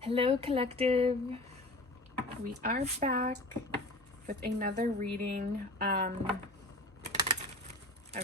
Hello, collective. We are back with another reading. As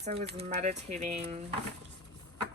I was meditating, I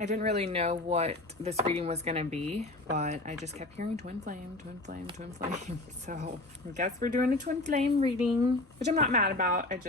didn't really know what this reading was going to be, but I just kept hearing twin flame, twin flame, twin flame. So I guess we're doing a twin flame reading, which I'm not mad about. It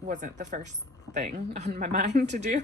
wasn't the first thing on my mind to do.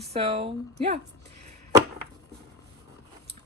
So yeah.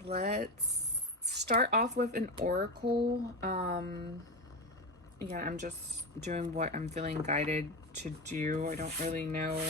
Let's start off with an oracle. Yeah, I'm just doing what I'm feeling guided to do. I don't really know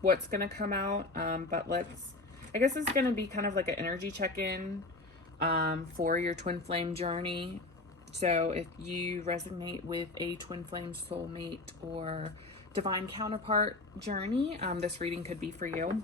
what's gonna come out, but I guess it's gonna be kind of like an energy check-in for your twin flame journey. So if you resonate with a twin flame soulmate or divine counterpart journey, this reading could be for you.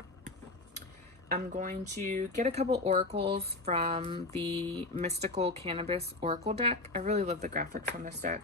I'm going to get a couple oracles from the Mystical Cannabis Oracle deck. I really love the graphics on this deck.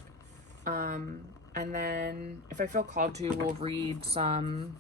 And then if I feel called to, we'll read some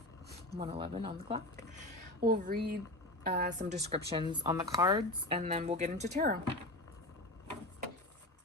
111 on the clock. We'll read some descriptions on the cards, and then we'll get into tarot.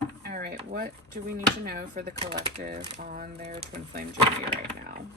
All right, what do we need to know for the collective on their twin flame journey right now?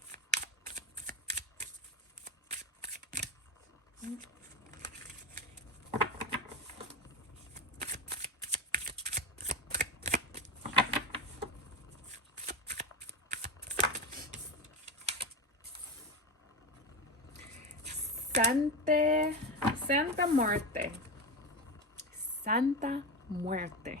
Santa Muerte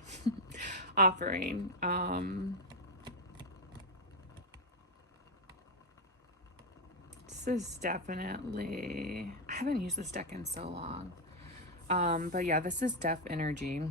offering. This is definitely, I haven't used this deck in so long. But yeah, this is death energy.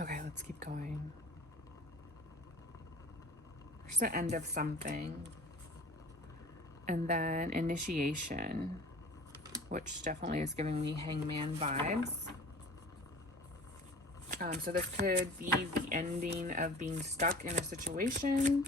Okay, let's keep going. There's the end of something. And then initiation, which definitely is giving me hangman vibes. So this could be the ending of being stuck in a situation.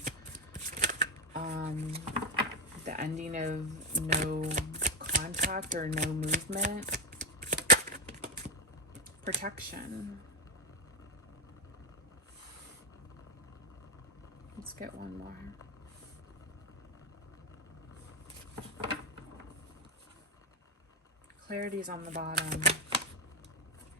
The ending of no contact or no movement. Protection. Let's get one more. Clarity's on the bottom.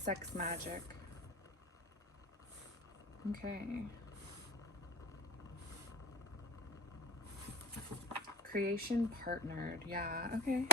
Sex magic. Okay. Creation partnered. Yeah, okay.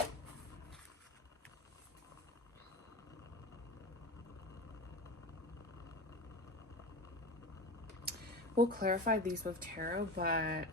We'll clarify these with tarot, but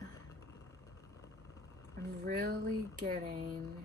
I'm really getting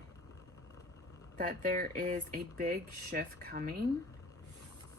that there is a big shift coming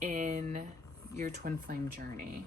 in your twin flame journey.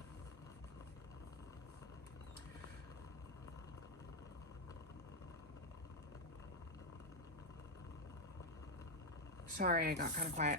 Sorry, I got kind of quiet.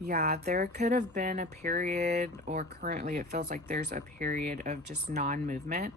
Yeah, there could have been a period, or currently it feels like there's a period of just non-movement.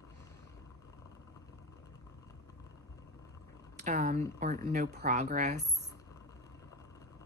Or no progress.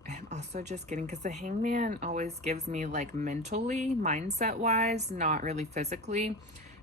I'm also just getting, because the hangman always gives me like mentally, mindset wise, not really physically.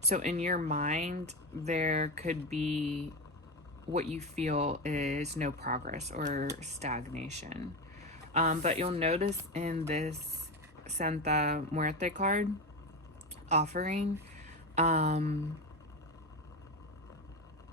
So in your mind, there could be what you feel is no progress or stagnation. But you'll notice in this Santa Muerte card offering,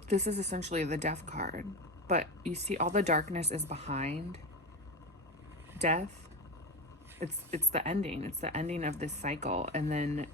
this is essentially the death card. But you see all the darkness is behind death. It's the ending. It's the ending of this cycle. And then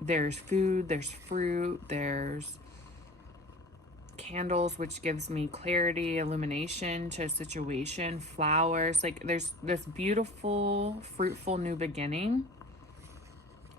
there's food, there's fruit, there's candles, which gives me clarity, illumination to a situation, flowers. Like there's this beautiful, fruitful new beginning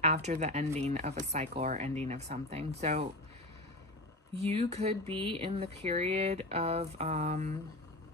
after the ending of a cycle or ending of something. So you could be in the period of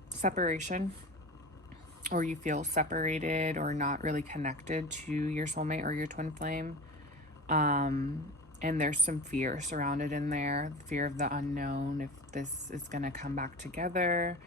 separation or you feel separated or not really connected to your soulmate or your twin flame. And there's some fear surrounded in there, fear of the unknown, if this is going to come back together.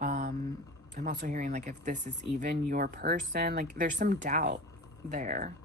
I'm also hearing like if this is even your person, like there's some doubt there.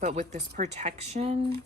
But with this protection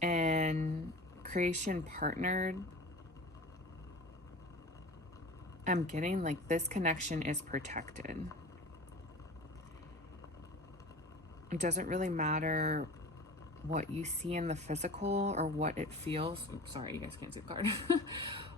and creation partnered, I'm getting like this connection is protected. It doesn't really matter what you see in the physical or what it feels. Oops, sorry, you guys can't see the card.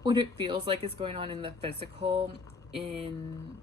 What it feels like is going on in the physical, in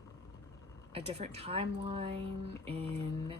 a different timeline, in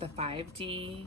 the 5D.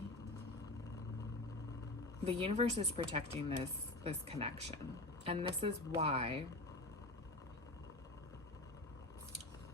The universe is protecting this connection. And this is why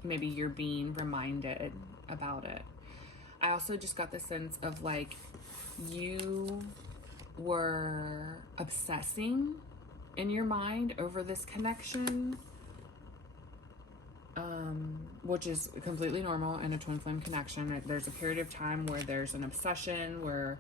maybe you're being reminded about it. I also just got the sense of like you were obsessing in your mind over this connection, which is completely normal in a twin flame connection. There's a period of time where there's an obsession, where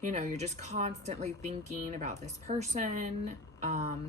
you know you're just constantly thinking about this person.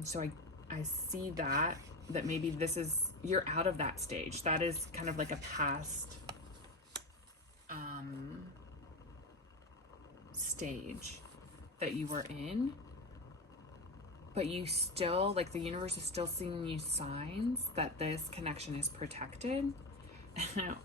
So I see that maybe this is, you're out of that stage. That is kind of like a past stage that you were in, but you still, like, the universe is still sending you signs that this connection is protected.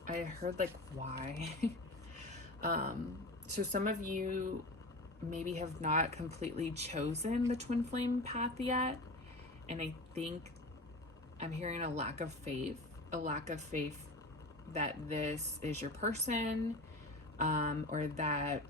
I heard like why. So some of you maybe have not completely chosen the twin flame path yet, and I think I'm hearing a lack of faith that this is your person, or that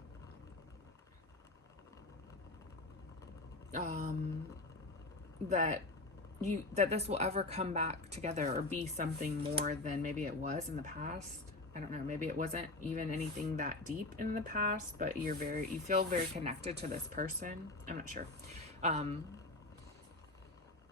that this will ever come back together or be something more than maybe it was in the past. I don't know, maybe it wasn't even anything that deep in the past, but you feel very connected to this person. I'm not sure.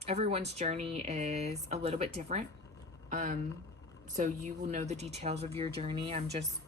Everyone's journey is a little bit different. So you will know the details of your journey. I'm just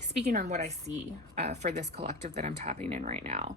speaking on what I see for this collective that I'm tapping in right now.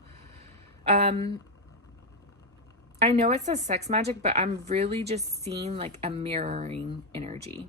I know it says sex magic, but I'm really just seeing like a mirroring energy.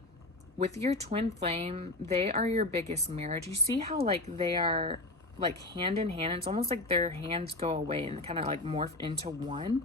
With your twin flame, they are your biggest mirror. Do you see how like they are like hand in hand? It's almost like their hands go away and kind of like morph into one.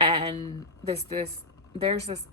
And there's this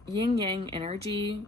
yin yang energy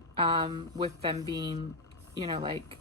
with them being, you know, like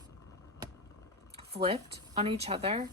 flipped on each other.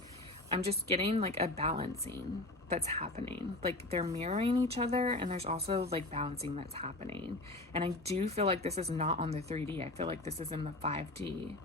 I'm just getting like a balancing that's happening. Like they're mirroring each other, and there's also like balancing that's happening. And I do feel like this is not on the 3D. I feel like this is in the 5D.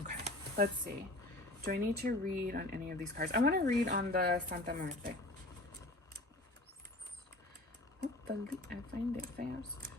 Okay, let's see. Do I need to read on any of these cards? I want to read on the Santa Muerte. Hopefully I find it fast.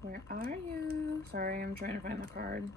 Where are you? Sorry, I'm trying to find the card.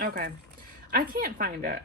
Okay, I can't find it.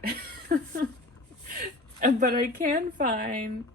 But I can find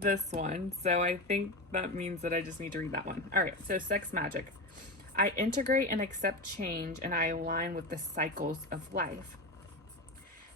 this one. So I think that means that I just need to read that one. All right, so sex magic. I integrate and accept change, and I align with the cycles of life.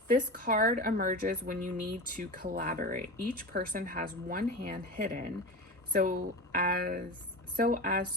This card emerges when you need to collaborate. Each person has one hand hidden so as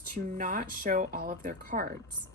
to not show all of their cards.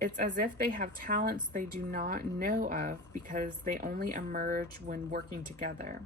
It's as if they have talents they do not know of because they only emerge when working together.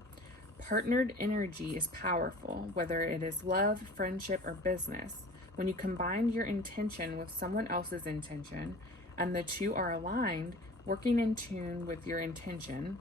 Partnered energy is powerful, whether it is love, friendship, or business. When you combine your intention with someone else's intention, and the two are aligned, working in tune with your intention,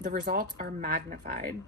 the results are magnified.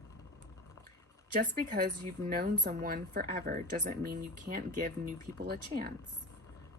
Just because you've known someone forever doesn't mean you can't give new people a chance.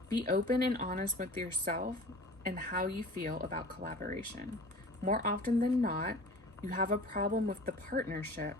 Be open and honest with yourself and how you feel about collaboration. More often than not, you have a problem with the partnership.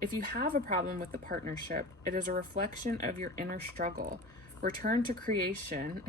If you have a problem with the partnership, it is a reflection of your inner struggle. Return to creation,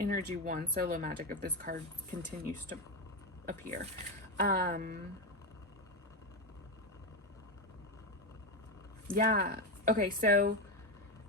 energy 1, solo magic, if this card continues to appear. Yeah. Okay, so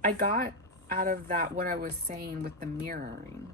I got out of that what I was saying with the mirroring.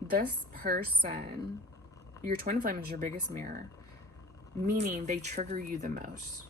This person, your twin flame, is your biggest mirror, meaning they trigger you the most.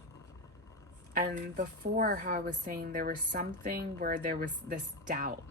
And before, how I was saying, there was something where there was this doubt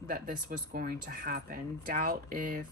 that this was going to happen. Doubt if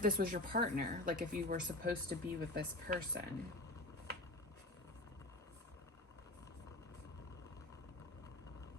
this was your partner, like if you were supposed to be with this person.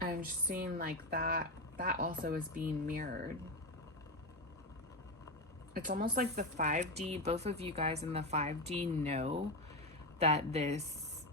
I'm just seeing like that also is being mirrored. It's almost like the 5D, both of you guys in the 5D know that this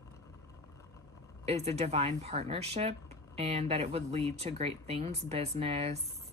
is a divine partnership and that it would lead to great things, business,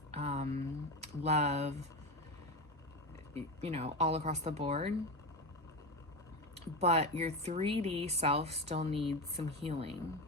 love, you know, all across the board. But your 3D self still needs some healing.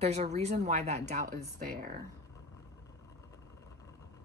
There's a reason why that doubt is there.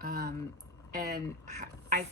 And I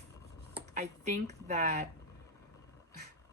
think that,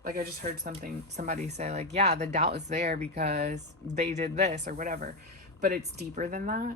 like, I just heard somebody say, like, yeah, the doubt is there because they did this or whatever, but it's deeper than that.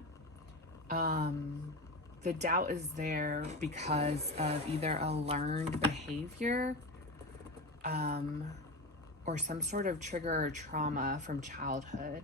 The doubt is there because of either a learned behavior, or some sort of trigger or trauma from childhood.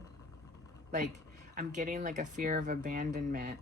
Like, I'm getting like a fear of abandonment.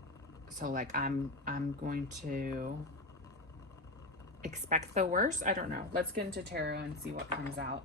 So like I'm going to expect the worst. I don't know. Let's get into tarot and see what comes out.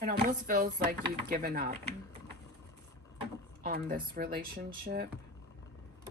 It almost feels like you've given up on this relationship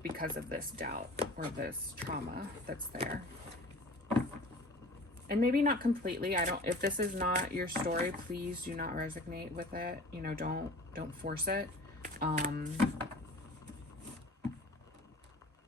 because of this doubt or this trauma that's there. And maybe not completely. If this is not your story, please do not resonate with it. You know, don't force it.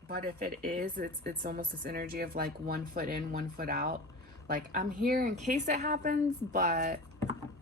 But if it is, it's almost this energy of like 1 foot in, 1 foot out. Like, I'm here in case it happens, but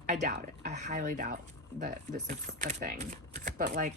I doubt it. I highly doubt that this is a thing. But like,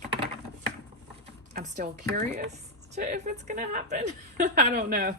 I'm still curious if it's gonna happen. I don't know.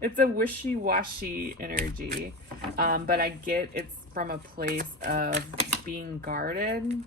It's a wishy-washy energy. But I get it's from a place of being guarded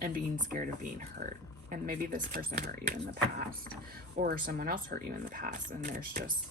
and being scared of being hurt. And maybe this person hurt you in the past, or someone else hurt you in the past, and there's just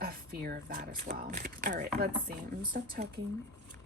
a fear of that as well. All right, let's see. I'm gonna stop talking.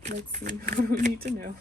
Let's see what we need to know.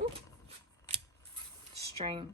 Ooh. Strength.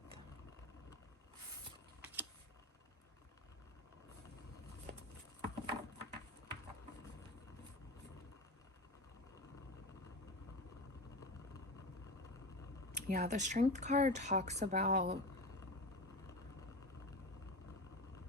Yeah, the Strength card talks about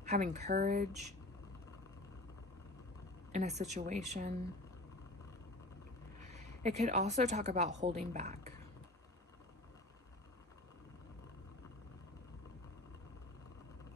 having courage in a situation. It could also talk about holding back.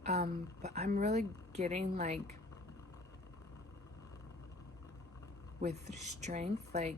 But I'm really getting like with strength, like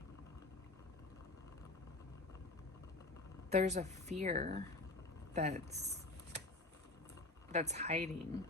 there's a fear that's hiding.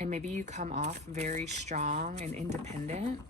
And maybe you come off very strong and independent.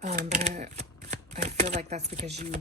But I feel like that's because you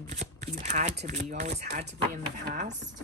had to be. You always had to be in the past.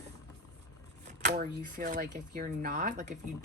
Or you feel like if you're not, like if you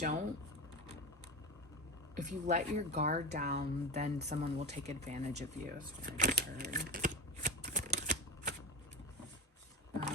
let your guard down, then someone will take advantage of you. That's what I just heard.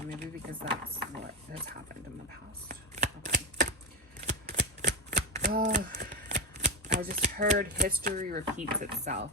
Maybe because that's what has happened in the past. Okay. Oh, I just heard history repeats itself.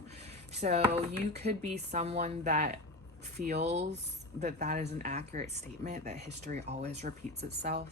So you could be someone that feels that that is an accurate statement, that history always repeats itself.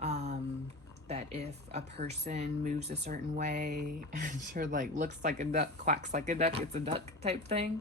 That if a person moves a certain way and sure, like looks like a duck, quacks like a duck, it's a duck type thing.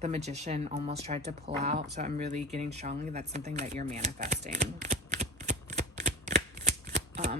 The magician almost tried to pull out, so I'm really getting strongly that's something that you're manifesting.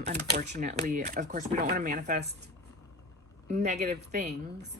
Unfortunately, of course, we don't want to manifest negative things,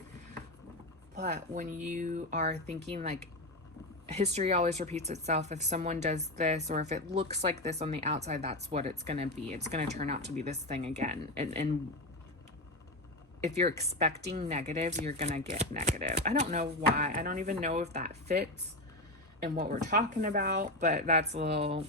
but when you are thinking like history always repeats itself, if someone does this or if it looks like this on the outside, that's what it's going to be. It's going to turn out to be this thing again. And if you're expecting negative, you're going to get negative. I don't know why. I don't even know if that fits in what we're talking about, but that's what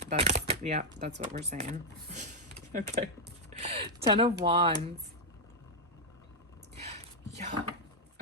we're saying. Okay. 10 of Wands. Yeah.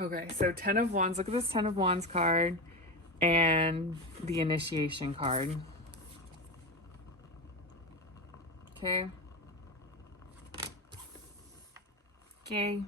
Okay, so 10 of Wands. Look at this 10 of Wands card and the initiation card. Okay. Okay.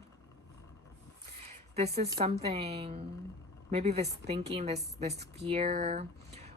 This is something, maybe this thinking, this fear,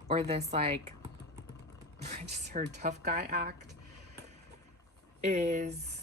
or this like, I just heard tough guy act, is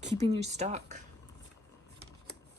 keeping you stuck.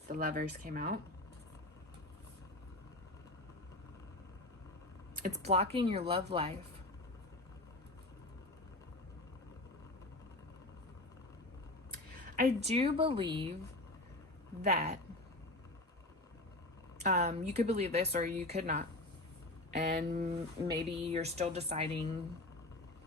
The Lovers came out. It's blocking your love life. I do believe that you could believe this or you could not. And maybe you're still deciding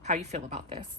how you feel about this.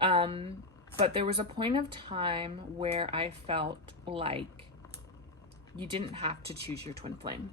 But there was a point of time where I felt like you didn't have to choose your twin flame.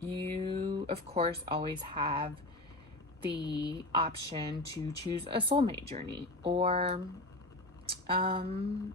You, of course, always have the option to choose a soulmate journey or, you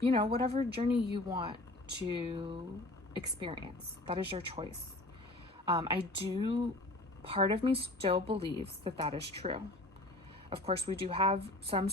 know, whatever journey you want to experience. That is your choice. Part of me still believes that that is true. Of course, we do have some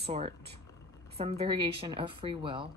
variation of free will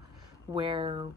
where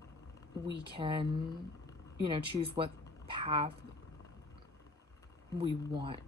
we can, you know, choose what path we want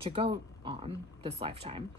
to go on this lifetime.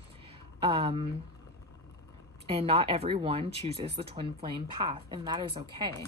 And not everyone chooses the twin flame path, and that is okay.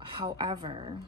However,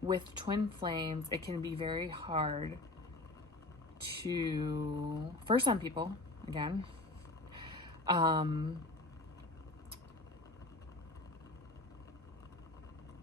with twin flames, it can be very hard for some people, again,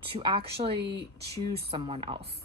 to actually choose someone else.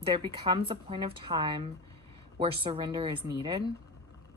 There becomes a point of time where surrender is needed.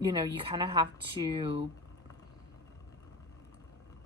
You know, you kind of have to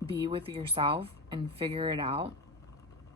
be with yourself and figure it out,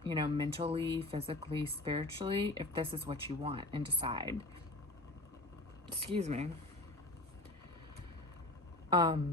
you know, mentally, physically, spiritually, if this is what you want, and decide. Excuse me.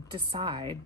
Decide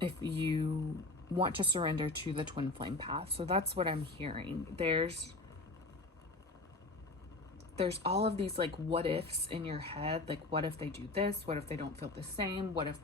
if you want to surrender to the twin flame path. So that's what I'm hearing. There's all of these like what ifs in your head, like what if they do this, what if they don't feel the same, what if,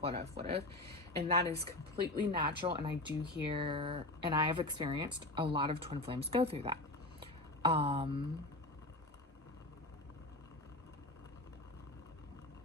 and that is completely natural. And I do hear, and I have experienced a lot of twin flames go through that.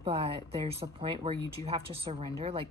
But there's a point where you do have to surrender. Like,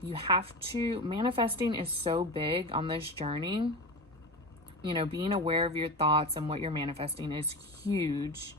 you have to, manifesting is so big on this journey. You know, being aware of your thoughts and what you're manifesting is huge.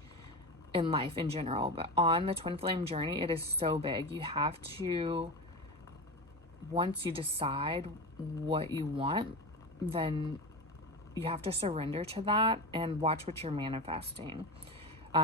in life in general, but on the twin flame journey, it is so big. You have to, once you decide what you want, then you have to surrender to that and watch what you're manifesting.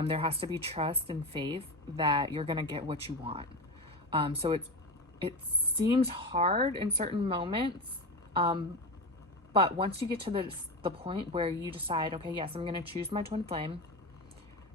There has to be trust and faith that you're going to get what you want. So it seems hard in certain moments, but once you get to the point where you decide, okay, yes, I'm going to choose my twin flame,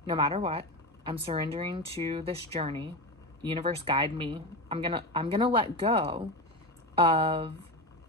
no matter what, I'm surrendering to this journey. Universe, guide me. I'm gonna let go of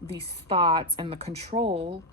these thoughts and the control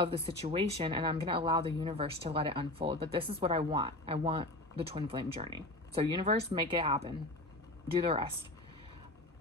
of the situation, and I'm gonna allow the universe to let it unfold. But this is what I want. I want the twin flame journey. So universe, make it happen. Do the rest.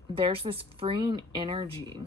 There's this freeing energy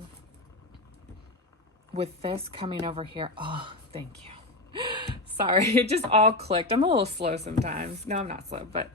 with this coming over here. Oh, thank you. Sorry, it just all clicked. I'm a little slow sometimes. No, I'm not slow, but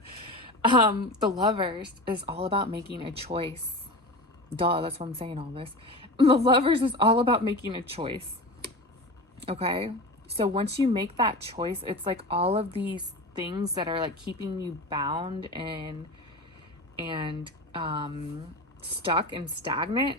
the Lovers is all about making a choice. Duh, that's why I'm saying all this. The Lovers is all about making a choice. Okay? So once you make that choice, it's like all of these things that are like keeping you bound and stuck and stagnant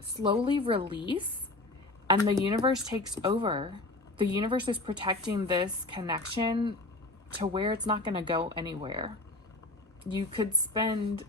slowly release, and the universe takes over. The universe is protecting this connection to where it's not going to go anywhere. You could spend,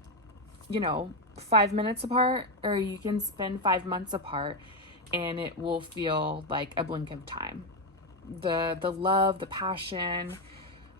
5 minutes apart, or you can spend 5 months apart, and it will feel like a blink of time. The love, the passion,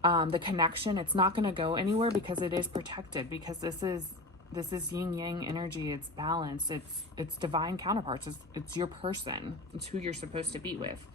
the connection, it's not going to go anywhere because it is protected, because this is yin yang energy. It's balance. It's divine counterparts. It's your person. It's who you're supposed to be with.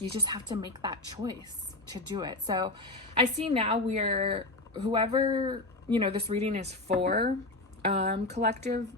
You just have to make that choice to do it. So I see now whoever, this reading is for, collective,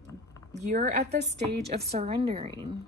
you're at the stage of surrendering.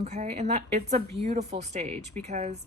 Okay. And that it's a beautiful stage, because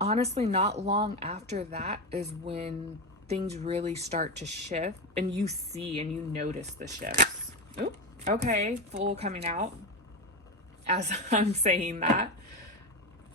honestly, not long after that is when things really start to shift, and you see and you notice the shifts. Ooh, okay. Full coming out. As I'm saying that,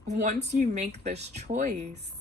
once you make this choice,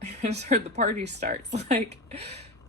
I just heard the party starts. Like,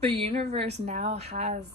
the universe now has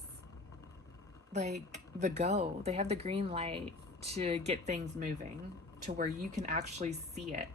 like the go. They have the green light to get things moving to where you can actually see it.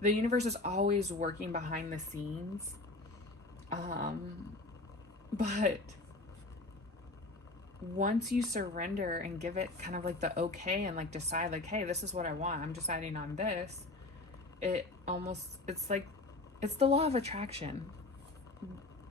The universe is always working behind the scenes. But once you surrender and give it kind of like the okay, and like decide like, hey, this is what I want, I'm deciding on this, it's like, it's the law of attraction.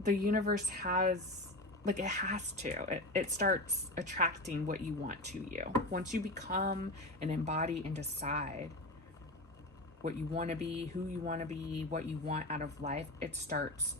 The universe has, like, it has to, it starts attracting what you want to you. Once you become and embody and decide what you want to be, who you want to be, what you want out of life, it starts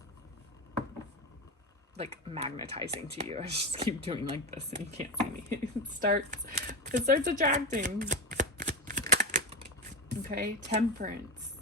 like magnetizing to you. I just keep doing like this and you can't see me. It starts attracting. Okay, temperance,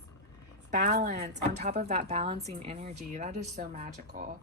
balance, on top of that balancing energy. That is so magical.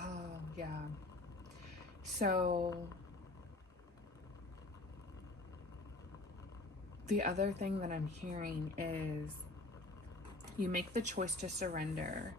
Oh, yeah. So the other thing that I'm hearing is, you make the choice to surrender.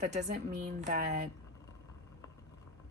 That doesn't mean that,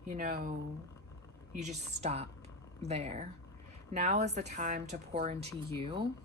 you just stop there. Now is the time to pour into you.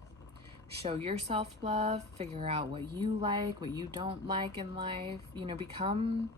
Show yourself love. Figure out what you like, what you don't like in life. Become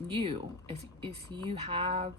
you. If you have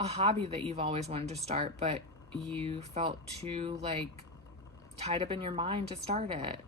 a hobby that you've always wanted to start, but you felt too like tied up in your mind to start it,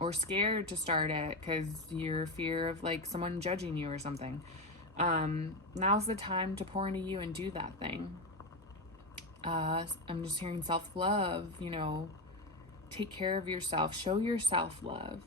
or scared to start it because your fear of like someone judging you or something, now's the time to pour into you and do that thing. I'm just hearing self-love, take care of yourself, show yourself love.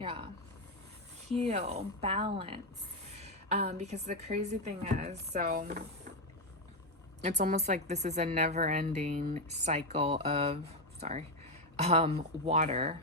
Yeah. Heal, balance. Because the crazy thing is, so it's almost like this is a never-ending cycle of, water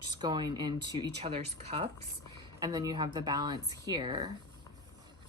just going into each other's cups, and then you have the balance here.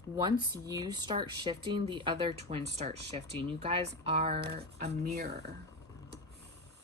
once you start shifting, the other twin starts shifting. You guys are a mirror.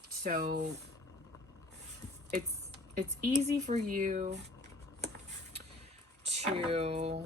So it's easy for you to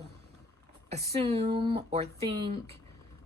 assume or think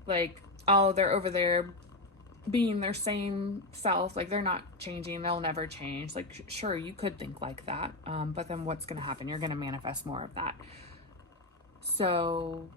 like, oh, they're over there being their same self, like they're not changing, they'll never change. Like, sure, you could think like that, but then what's going to happen? You're going to manifest more of that. So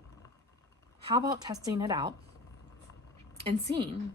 how about testing it out and seeing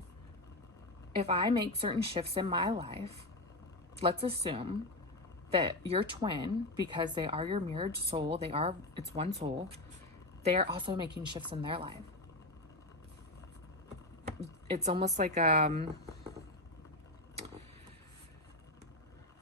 if I make certain shifts in my life? Let's assume that your twin, because they are your mirrored soul, it's one soul, they are also making shifts in their life. It's almost like I don't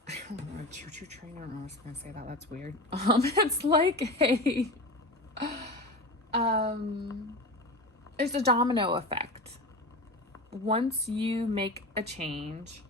know, a choo-choo train. I don't know, I was gonna say that. That's weird. It's like it's a domino effect. Once you make a change,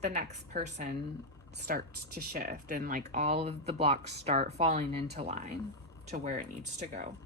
the next person starts to shift, and like all of the blocks start falling into line to where it needs to go.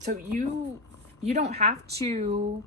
So you don't have to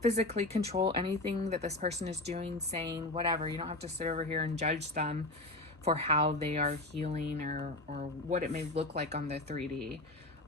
physically control anything that this person is doing, saying, whatever. You don't have to sit over here and judge them for how they are healing or what it may look like on the 3D.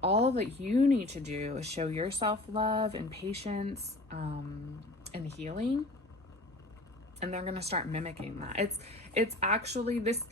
All that you need to do is show yourself love and patience and healing, and they're gonna start mimicking that. It's actually this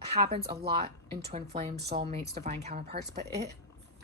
happens a lot in twin flames, soulmates, divine counterparts, but it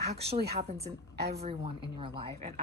actually happens in everyone in your life. And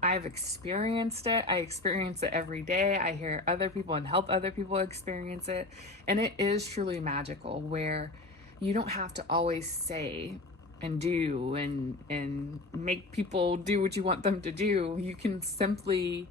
I've experienced it. I experience it every day. I hear other people and help other people experience it. And it is truly magical, where you don't have to always say and do and make people do what you want them to do. You can simply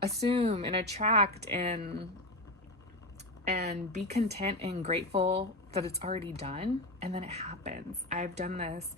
assume and attract and be content and grateful that it's already done, and then it happens. I've done this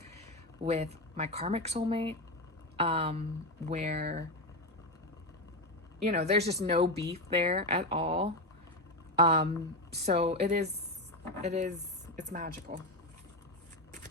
with my karmic soulmate, where, you know, there's just no beef there at all. So it's magical.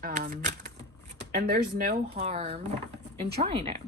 And there's no harm in trying it.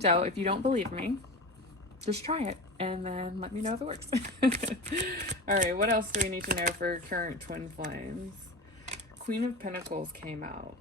So if you don't believe me, just try it and then let me know if it works. All right, what else do we need to know for current twin flames? Queen of Pentacles came out.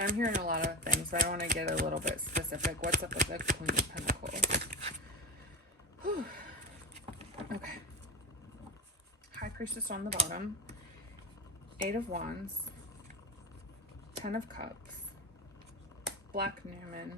I'm hearing a lot of things, but I want to get a little bit specific. What's up with the Queen of Pentacles? Whew. Okay. High Priestess on the bottom. 8 of Wands. 10 of Cups. Black Newman.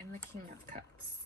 And the King of Cups.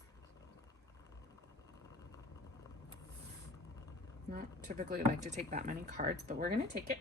I don't typically like to take that many cards, but we're going to take it.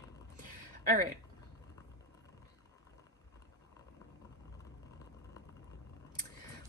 All right.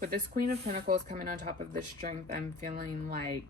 With this Queen of Pentacles coming on top of the strength, I'm feeling like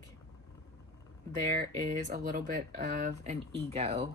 there is a little bit of an ego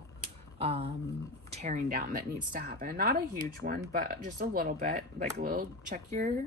tearing down that needs to happen. Not a huge one, but just a little bit. Like a little check your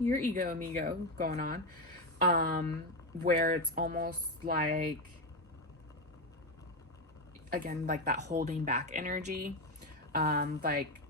ego, amigo, going on. Where it's almost like, again, like that holding back energy. Like,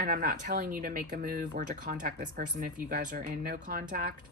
and I'm not telling you to make a move or to contact this person if you guys are in no contact.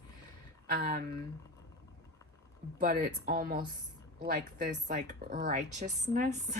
But it's almost like this, like, righteousness.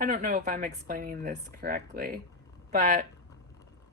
I don't know if I'm explaining this correctly, but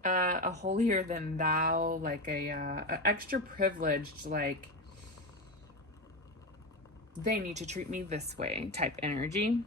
a holier than thou, like a extra privileged, like, they need to treat me this way type energy.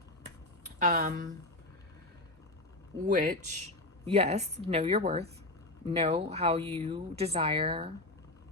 Which, yes, know your worth, know how you desire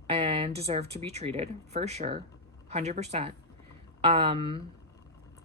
and deserve to be treated, for sure, 100%.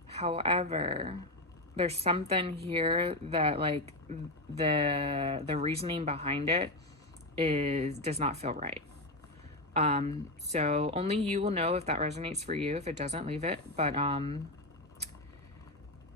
However, there's something here that, like, the reasoning behind it does not feel right. So only you will know if that resonates for you. If it doesn't, leave it. But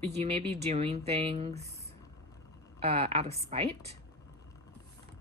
you may be doing things out of spite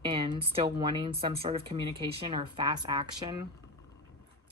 and still wanting some sort of communication or fast action.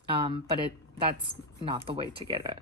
But that's not the way to get it,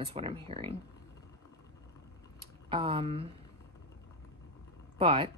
is what I'm hearing. But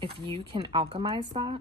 if you can alchemize that,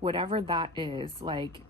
whatever that is, like,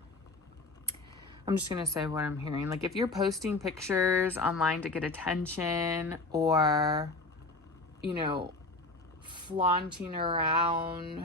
I'm just going to say what I'm hearing. Like, if you're posting pictures online to get attention, or, you know, flaunting around,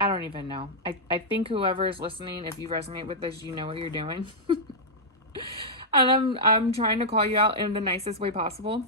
I don't even know. I think whoever is listening, if you resonate with this, you know what you're doing. And I'm trying to call you out in the nicest way possible.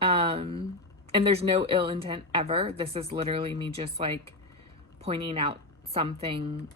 And there's no ill intent ever. This is literally me just like pointing out something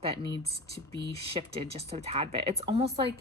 that needs to be shifted just a tad bit. It's almost like,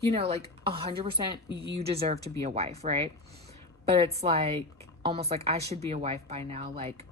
you know, like 100% you deserve to be a wife, right? But it's like almost like I should be a wife by now. Like,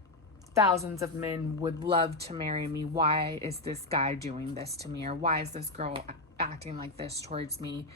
thousands of men would love to marry me. Why is this guy doing this to me? Or why is this girl acting like this towards me?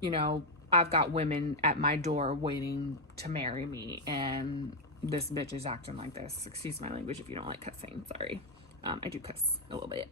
You know, I've got women at my door waiting to marry me, and this bitch is acting like this. Excuse my language if you don't like cussing. Sorry. I do cuss a little bit.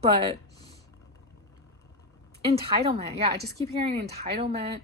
But entitlement. Yeah, I just keep hearing entitlement.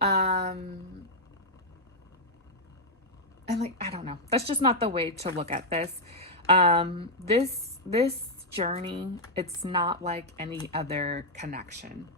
And like, I don't know. That's just not the way to look at this. This journey, it's not like any other connection.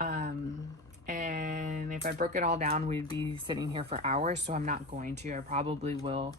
And if I broke it all down, we'd be sitting here for hours. So I'm not going to. I probably will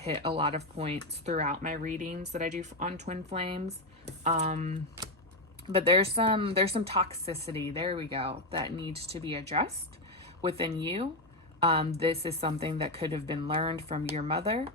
hit a lot of points throughout my readings that I do on twin flames. But there's some toxicity, there we go, that needs to be addressed within you. This is something that could have been learned from your mother,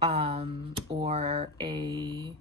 or a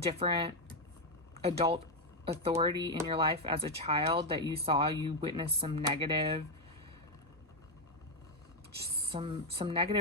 different adult authority in your life as a child that you saw. You witnessed some negative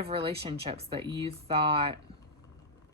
relationships that you thought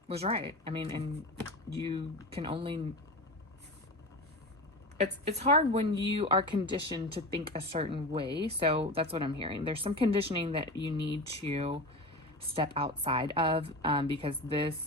was right. I mean, and you can only, it's hard when you are conditioned to think a certain way. So that's what I'm hearing. There's some conditioning that you need to step outside of, because this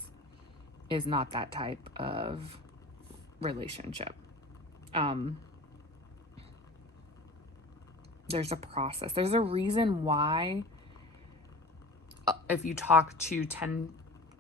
is not that type of relationship. There's a process. There's a reason why, if you talk to 10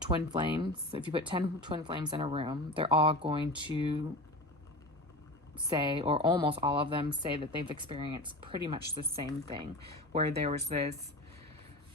twin flames, if you put 10 twin flames in a room, they're all going to say, or almost all of them say, that they've experienced pretty much the same thing, where there was this,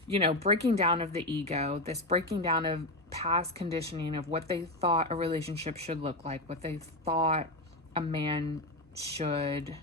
you know, breaking down of the ego, this breaking down of past conditioning of what they thought a relationship should look like, what they thought a man should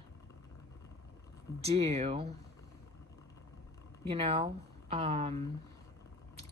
do, you know.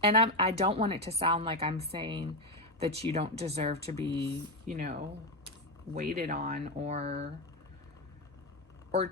And I don't want it to sound like I'm saying that you don't deserve to be, you know, waited on or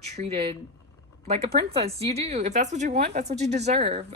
treated like a princess. You do. If that's what you want, that's what you deserve.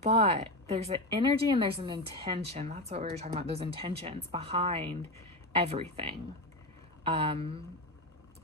But there's an energy and there's an intention. That's what we were talking about. Those intentions behind everything.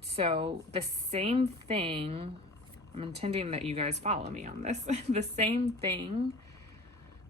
So the same thing, I'm intending that you guys follow me on this. The same thing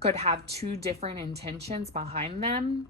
could have two different intentions behind them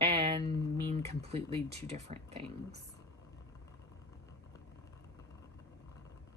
and mean completely two different things.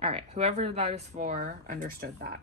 All right, whoever that is for understood that.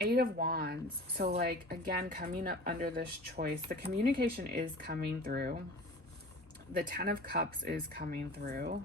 8 of Wands. So, like, again, coming up under this choice, the communication is coming through. The 10 of Cups is coming through.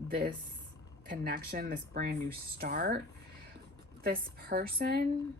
This connection, this brand new start. This person,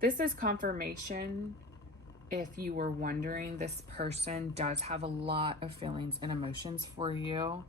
this is confirmation. If you were wondering, this person does have a lot of feelings and emotions for you.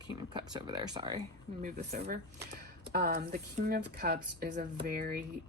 King of Cups over there, sorry. Let me move this over. The King of Cups is a very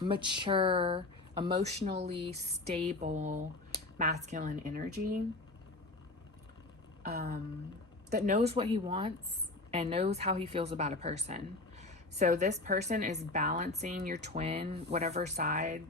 mature, emotionally stable, masculine energy. that knows what he wants and knows how he feels about a person. So this person is balancing your twin, whatever side,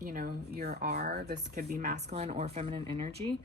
you know, you are. This could be masculine or feminine energy.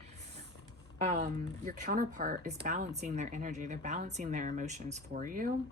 Your counterpart is balancing their energy. They're balancing their emotions for you.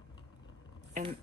And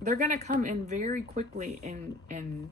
they're gonna come in very quickly and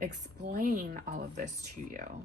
explain all of this to you.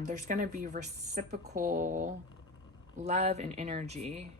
There's gonna be reciprocal love and energy,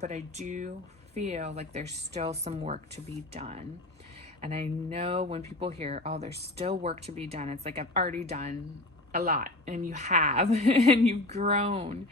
but I do feel like there's still some work to be done. And I know when people hear, oh, there's still work to be done, it's like, I've already done a lot, and you have, and you've grown,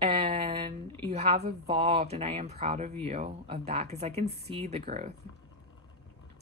and you have evolved, and I am proud of you of that, because I can see the growth.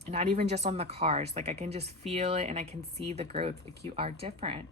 And not even just on the cards, like I can just feel it, and I can see the growth. Like, you are different.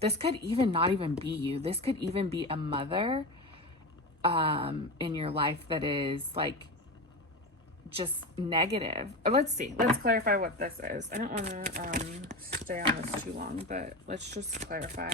This could even not even be you. This could even be a mother in your life that is like just negative. Let's see. Let's clarify what this is. I don't want to stay on this too long, but let's just clarify.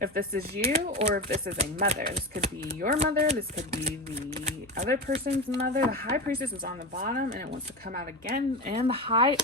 If this is you or if this is a mother. This could be your mother. This could be the other person's mother. The High Priestess is on the bottom and it wants to come out again. And the oh my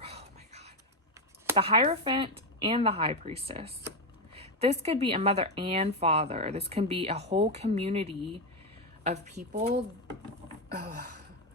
God. The Hierophant and the High Priestess. This could be a mother and father. This can be a whole community of people.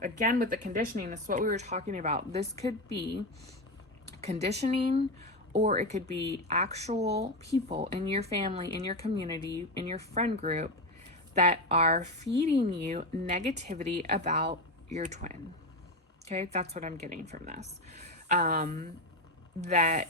Again, with the conditioning, this is what we were talking about. This could be conditioning, or it could be actual people in your family, in your community, in your friend group that are feeding you negativity about your twin. Okay, that's what I'm getting from this. That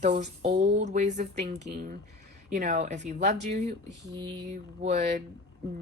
those old ways of thinking, you know, if he loved you, he would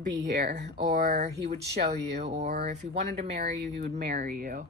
be here, or he would show you, or if he wanted to marry you, he would marry you.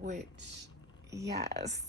Which, yes,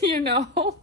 you know,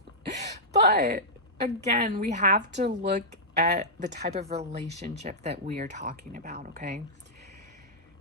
but again, we have to look at the type of relationship that we are talking about, okay?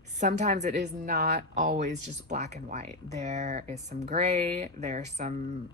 Sometimes it is not always just black and white. There is some gray, there's some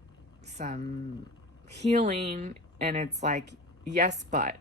healing, and it's like, yes, but,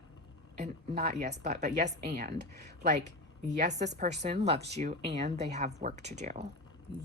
and not yes, but yes, and, like, yes, this person loves you and they have work to do.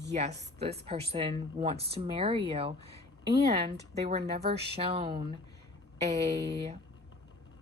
Yes, this person wants to marry you and they were never shown a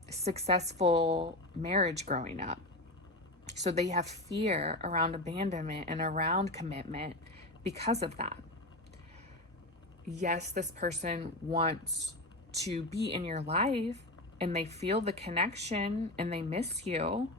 successful marriage growing up. So they have fear around abandonment and around commitment because of that. Yes, this person wants to be in your life and they feel the connection and they miss you,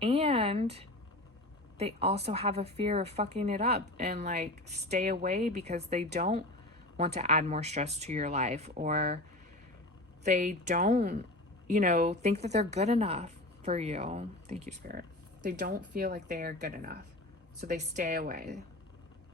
and they also have a fear of fucking it up and like stay away because they don't want to add more stress to your life, or they don't, you know, think that they're good enough for you. Thank you, Spirit. They don't feel like they are good enough, so they stay away,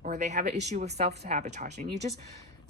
or they have an issue with self-sabotaging.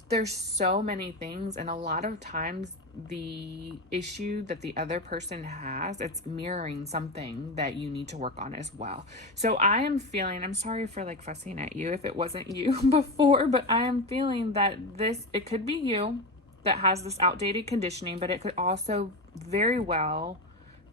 There's so many things, and a lot of times the issue that the other person has, it's mirroring something that you need to work on as well. So I am feeling, I'm sorry for like fussing at you if it wasn't you before, but I am feeling that it could be you that has this outdated conditioning, but it could also very well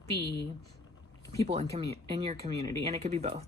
be people in your community, and it could be both.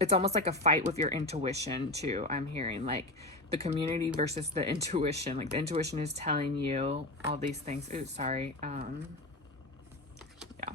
It's almost like a fight with your intuition too. I'm hearing like the community versus the intuition. Like the intuition is telling you all these things. Ooh, sorry. Yeah.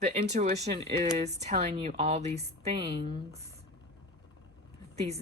The intuition is telling you all these things, the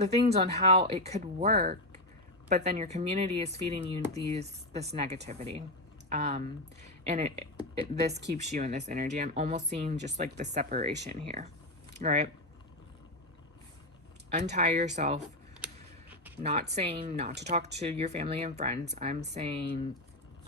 things on how it could work, but then your community is feeding you this negativity. And this keeps you in this energy. I'm almost seeing just like the separation here, right? Untie yourself. Not saying not to talk to your family and friends. I'm saying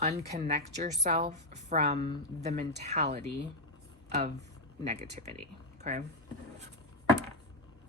unconnect yourself from the mentality of negativity, okay?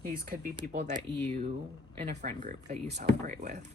These could be people that you, in a friend group that you celebrate with.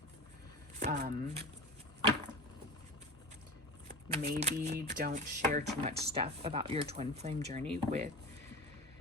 Maybe don't share too much stuff about your twin flame journey with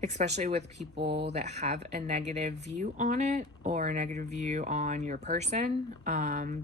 especially with people that have a negative view on it or a negative view on your person,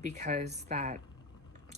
because that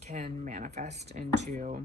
can manifest into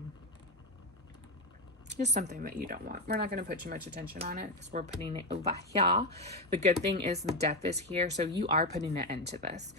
just something that you don't want. We're not going to put too much attention on it because we're putting it over here. The good thing is the death is here, so you are putting an end to this.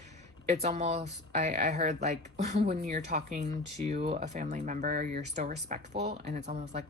It's almost, I heard like when you're talking to a family member, you're still respectful, and it's almost like,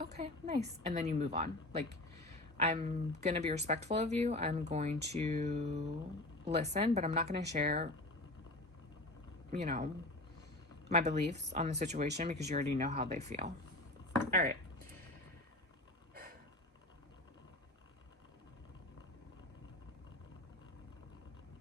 okay, nice. And then you move on. Like, I'm going to be respectful of you. I'm going to listen, but I'm not going to share, you know, my beliefs on the situation because you already know how they feel. All right.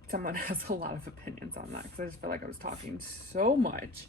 Someone has a lot of opinions on that because I just feel like I was talking so much,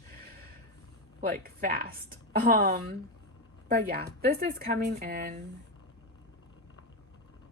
like, fast. But yeah, this is coming in.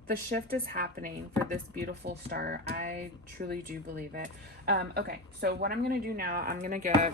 The shift is happening for this beautiful star. I truly do believe it. Okay, so what I'm going to do now, I'm going to get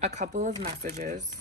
a couple of messages.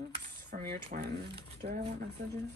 Oops, from your twin. Do I want messages?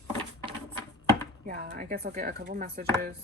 Yeah, I guess I'll get a couple messages.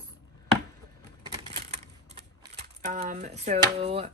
So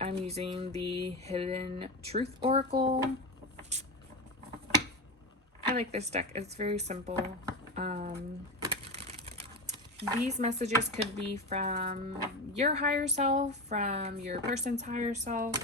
I'm using the Hidden Truth Oracle. I like this deck. It's very simple. These messages could be from your higher self, from your person's higher self.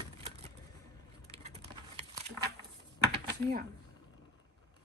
So yeah,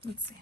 let's see.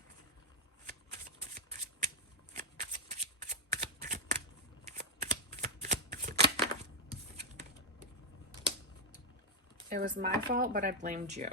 It was my fault, but I blamed you.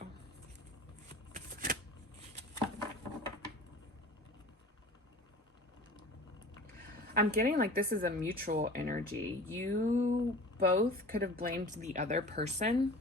I'm getting like this is a mutual energy. You both could have blamed the other person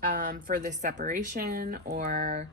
for this separation, or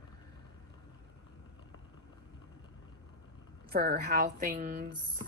for how things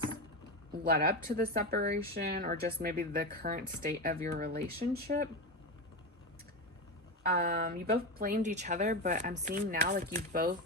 led up to the separation, or just maybe the current state of your relationship. You both blamed each other, but I'm seeing now like you both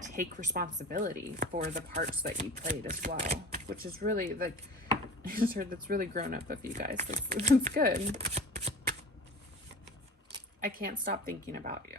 take responsibility for the parts that you played as well, which is really like, I just heard that's really grown up of you guys. That's good. I can't stop thinking about you.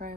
Okay.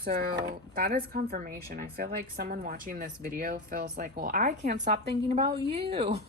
So that is confirmation. I feel like someone watching this video feels like, well, I can't stop thinking about you.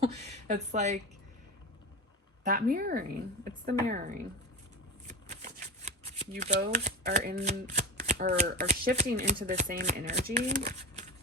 It's like that mirroring. It's the mirroring. You both are in, or are shifting into the same energy,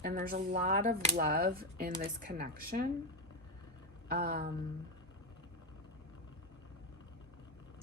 and there's a lot of love in this connection.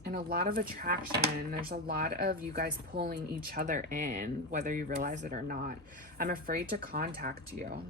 And a lot of attraction. There's a lot of you guys pulling each other in, whether you realize it or not. I'm afraid to contact you.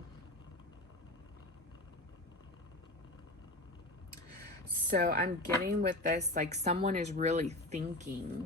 So I'm getting with this, like someone is really thinking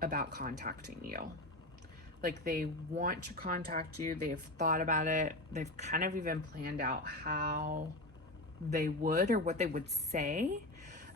about contacting you. Like they want to contact you. They've thought about it. They've kind of even planned out how they would or what they would say.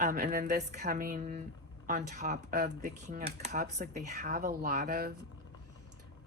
And then this coming on top of the King of Cups, like they have a lot of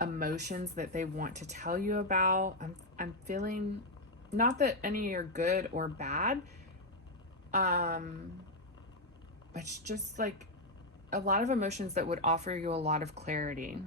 emotions that they want to tell you about. I'm feeling, not that any are good or bad. It's just like a lot of emotions that would offer you a lot of clarity.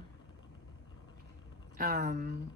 I'm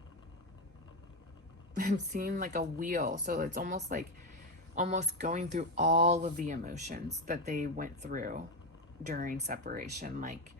seeing like a wheel. So it's almost like going through all of the emotions that they went through during separation. Like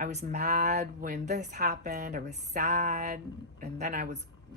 I was mad when this happened, I was sad, and then I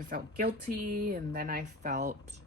felt guilty, and then I felt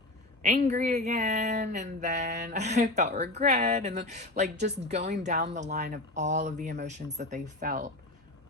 angry again, and then I felt regret, and then like just going down the line of all of the emotions that they felt,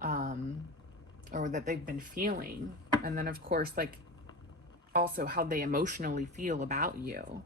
or that they've been feeling. And then of course like also how they emotionally feel about you.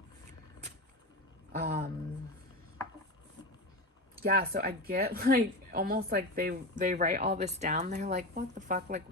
Yeah, so I get like almost like they write all this down. They're like, what the fuck? Like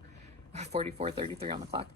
44:33 on the clock.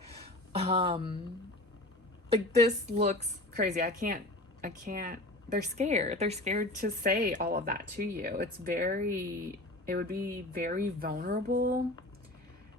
Like this looks crazy. I can't, they're scared. They're scared to say all of that to you. It's very it would be very vulnerable,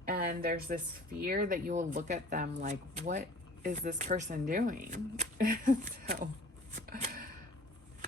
and there's this fear that you will look at them like, what is this person doing? So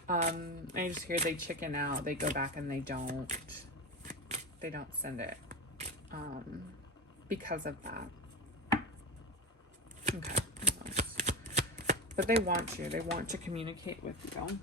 I just hear they chicken out, they go back and they don't send it because of that. Okay. But they want to communicate with you.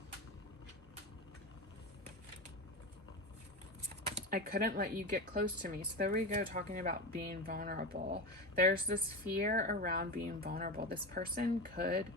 I couldn't let you get close to me. So there we go, talking about being vulnerable. There's this fear around being vulnerable. This person could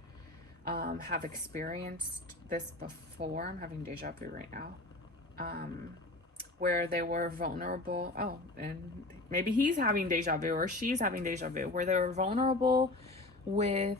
have experienced this before. I'm having deja vu right now. Where they were vulnerable. Oh, and maybe he's having deja vu or she's having deja vu, where they were vulnerable with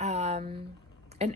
an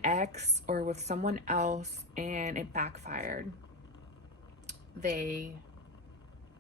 ex or with someone else and it backfired. They,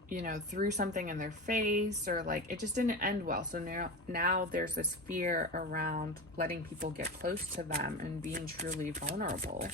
you know, threw something in their face, or like it just didn't end well. So now there's this fear around letting people get close to them and being truly vulnerable.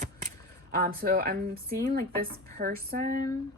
So I'm seeing like this person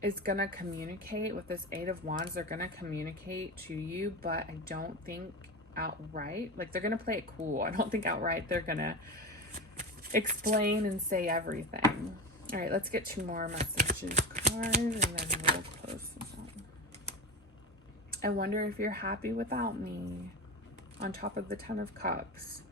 is gonna communicate with this Eight of Wands. They're gonna communicate to you, but I don't think outright. Like, they're gonna play it cool. I don't think outright they're gonna explain and say everything. All right, let's get 2 more messages cards and then we'll close this on. I wonder if you're happy without me, on top of the 10 of Cups.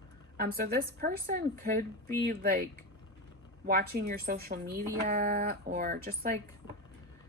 So this person could be like watching your social media, or just like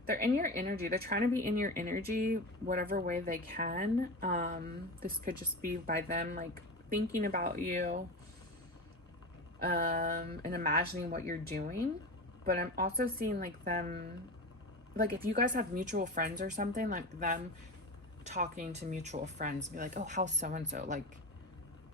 they're in your energy. They're trying to be in your energy whatever way they can. This could just be by them like thinking about you and imagining what you're doing. But I'm also seeing like them, like if you guys have mutual friends or something, like them talking to mutual friends, be like, oh, how's so-and-so? Like,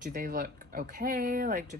do they look okay? Like,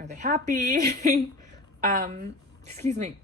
are they happy? Excuse me.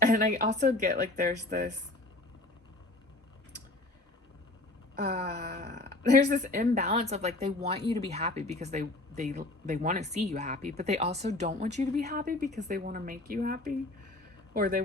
And I also get like there's this imbalance of like they want you to be happy because they want to see you happy, but they also don't want you to be happy because they want to make you happy, or they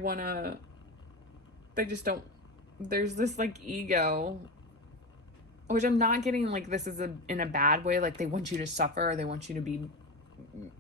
just don't. There's this like ego, which I'm not getting like this is in a bad way, like they want you to suffer or they want you to be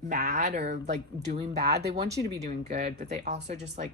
mad or like doing bad. They want you to be doing good, but they also just like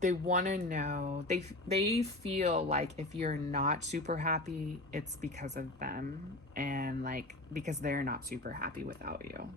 they want to know, they feel like if you're not super happy, it's because of them, and like because they're not super happy without you.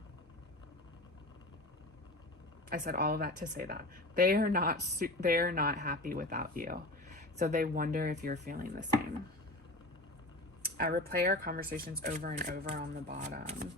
I said all of that to say that they are not happy without you, so they wonder if you're feeling the same. I replay our conversations over and over on the bottom.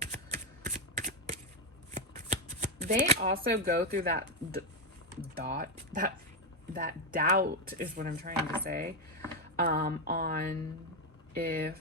They also go through that doubt is what I'm trying to say, on if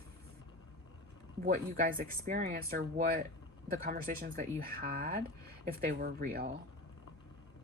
what you guys experienced or what the conversations that you had, if they were real.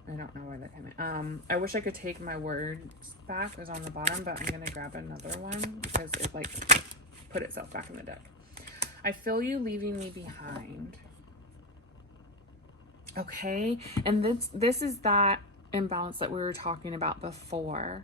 I don't know where that came in. I wish I could take my words back. It was on the bottom, but I'm gonna grab another one because it like put itself back in the deck. I feel you leaving me behind. Okay, and this is that imbalance that we were talking about before,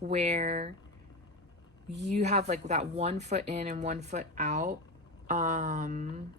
where you have like that 1 foot in and 1 foot out, and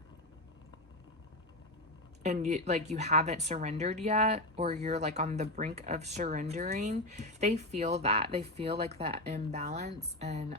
you haven't surrendered yet, or you're like on the brink of surrendering. They feel like that imbalance, and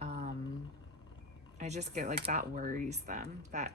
I just get like that worries them. That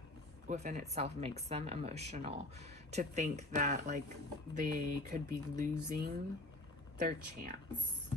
within itself makes them emotional, to think that like they could be losing their chance.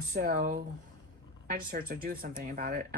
So I just heard, so do something about it.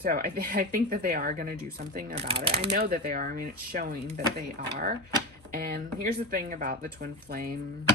So I think that they are going to do something about it. I know that they are. I mean, it's showing that they are. And here's the thing about the twin flame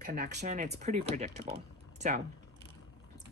connection. It's pretty predictable. So,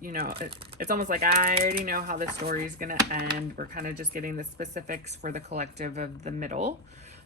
you know, it's almost like I already know how the story is going to end. We're kind of just getting the specifics for the collective of the middle,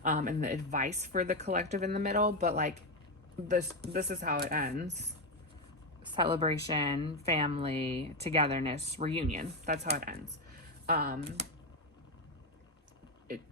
and the advice for the collective in the middle. But like this is how it ends. Celebration, family, togetherness, reunion. That's how it ends.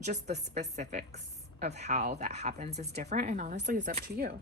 Just the specifics of how that happens is different, and honestly is up to you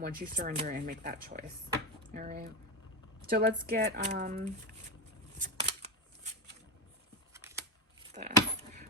once you surrender and make that choice. All right, so let's get the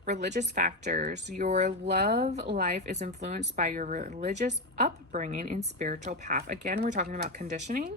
religious factors. Your love life is influenced by your religious upbringing and spiritual path. Again, we're talking about conditioning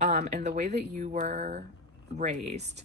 and the way that you were raised.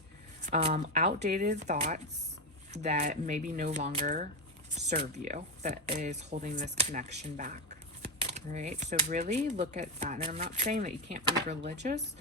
Outdated thoughts that maybe no longer serve you, that is holding this connection back. All right, so really look at that. And I'm not saying that you can't be religious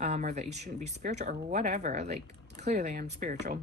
or that you shouldn't be spiritual or whatever. Like, clearly I'm spiritual.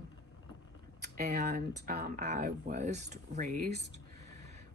And I was raised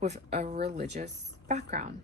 with a religious background.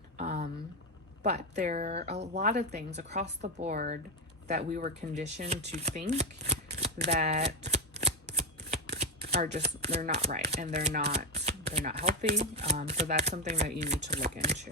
But there are a lot of things across the board that we were conditioned to think that are just, they're not right, and they're not healthy. So that's something that you need to look into,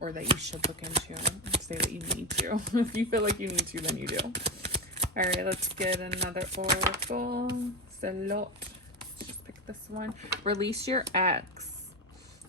or that you should look into. I'd say that you need to. If you feel like you need to, then you do. All right, let's get another oracle. Salot. Let's just pick this one. Release your ex.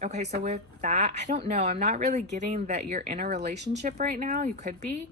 Okay, so with that, I don't know. I'm not really getting that you're in a relationship right now. You could be.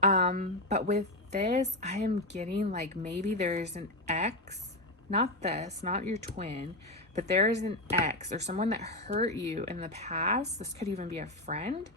But with this, I am getting like maybe there's an ex, not this, not your twin, but there is an ex or someone that hurt you in the past. This could even be a friend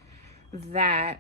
that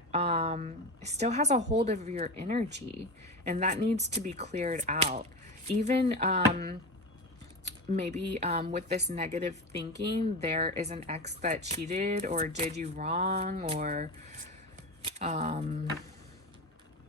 still has a hold of your energy, and that needs to be cleared out. Even maybe with this negative thinking, there is an ex that cheated or did you wrong, or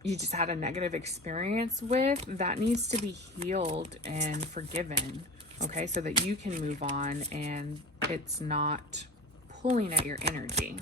you just had a negative experience with, that needs to be healed and forgiven. Okay, so that you can move on and it's not pulling at your energy.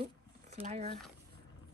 Ooh, flyer.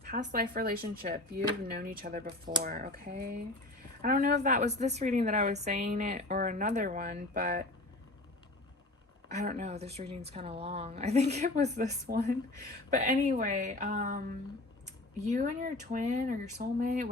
Past life relationship. You've known each other before, okay? I don't know if that was this reading that I was saying it or another one, but I don't know. This reading's kind of long. I think it was this one. But anyway, you and your twin or your soulmate,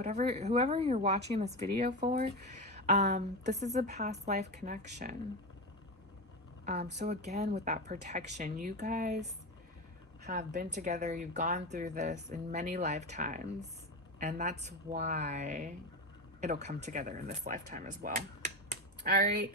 whoever you're watching this video for, this is a past life connection. So again, with that protection, you guys have been together. You've gone through this in many lifetimes, and that's why it'll come together in this lifetime as well. All right.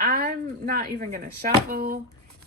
I'm not even going to shuffle.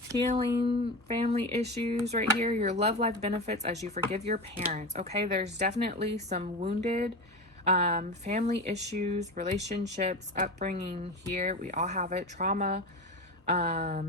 Healing family issues right here. Your love life benefits as you forgive your parents. Okay, there's definitely some wounded family issues, relationships, upbringing here. We all have it. Trauma. I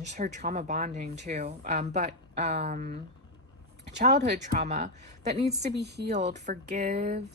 just heard trauma bonding too. But childhood trauma that needs to be healed. Forgive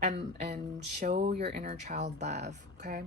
and show your inner child love. Okay.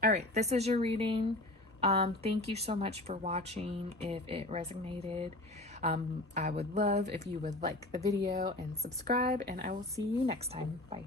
All right, this is your reading. Thank you so much for watching. If it resonated, I would love if you would like the video and subscribe, and I will see you next time. Bye.